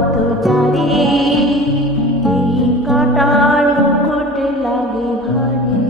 পথচারী, এই কাঁটার মুকুট লাগে ভারী।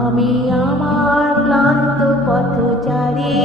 আমি আমার ক্লান্ত পথচারী,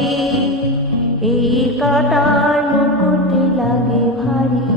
এই কাঁটার মুকুট লাগে ভারী।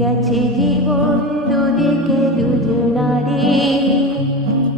গেছে জীবন দুদিকে দুজনারি,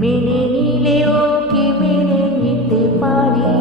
মেনে নিলেও কি মেনে নিতে পারি?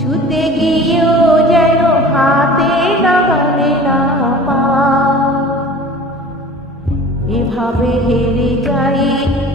ছুতে গিয়েও যেন হাতে নাগালে না পা। এভাবে হেরে যাই,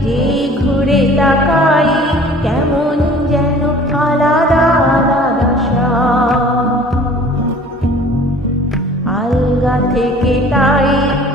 যে ঘুরে তাকাই, কেমন যেন আলাদা আলাদা স্বাদ। আলগা থেকে তাই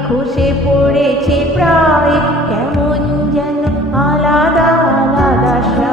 খসে পড়েছে প্রায়, কেমন যেন আলাদা আলাদা স্বাদ।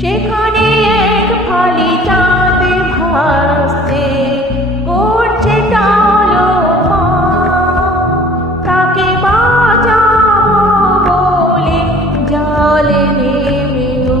সেখানে এক ফালি চাঁদ ভাসছে, করছে টালমা। তাকে বাঁচাবো বলে জলে নেমেও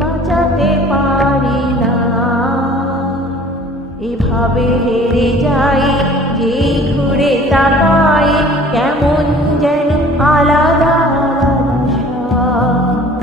বাঁচাতে পারি না। এভাবে হেরে যাই, যেই ঘুরে তাকাই, কেমন যেন আলাদা আলাদা স্বাদ।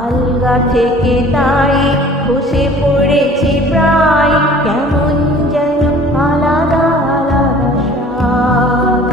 আলগা থেকে তাই খসে পড়েছি প্রায়, কেমন যেন আলাদা আলাদা স্বাদ।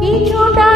কিছুটা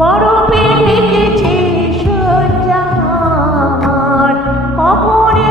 বরফে ঢেকেছে শয্যা আমার, কখনো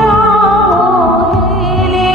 অবহেলে।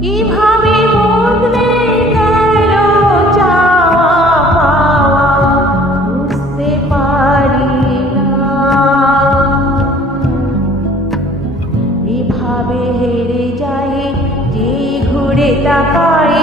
কিভাবে বদলে গেল চাওয়া পাওয়া, বুঝতে পারি না। এভাবে হেরে যাই, যে ঘুরে তাকাই,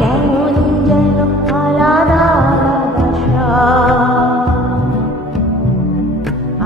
কেমন যেন আলাদা আলাদা স্বাদ।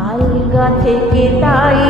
আলগা থেকে তাই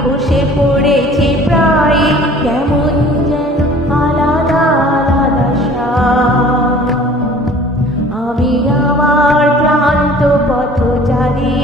খসে পড়েছি প্রায়, কেমন যেন আলাদা আলাদা স্বাদ। আমি আমার ক্লান্ত পথচারী,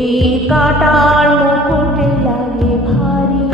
এই কাঁটার মুকুট লাগে ভারী।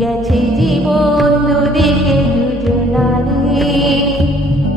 গেছে জীবন দুদিকে দুজনারি,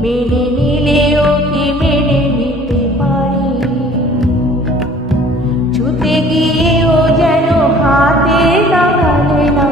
মেনে নিলেও কি মেনে নিতে পারি? ছুতে গিয়েও যেন হাতে লাগালে না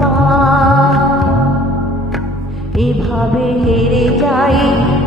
পা। এভাবে হেরে যাই,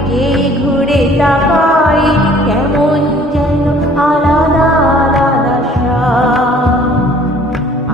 যে ঘুরে তাকাই, কেমন যেন আলাদা আলাদা স্বাদ।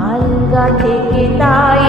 আলগা থেকে তাই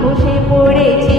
খসে পড়েছে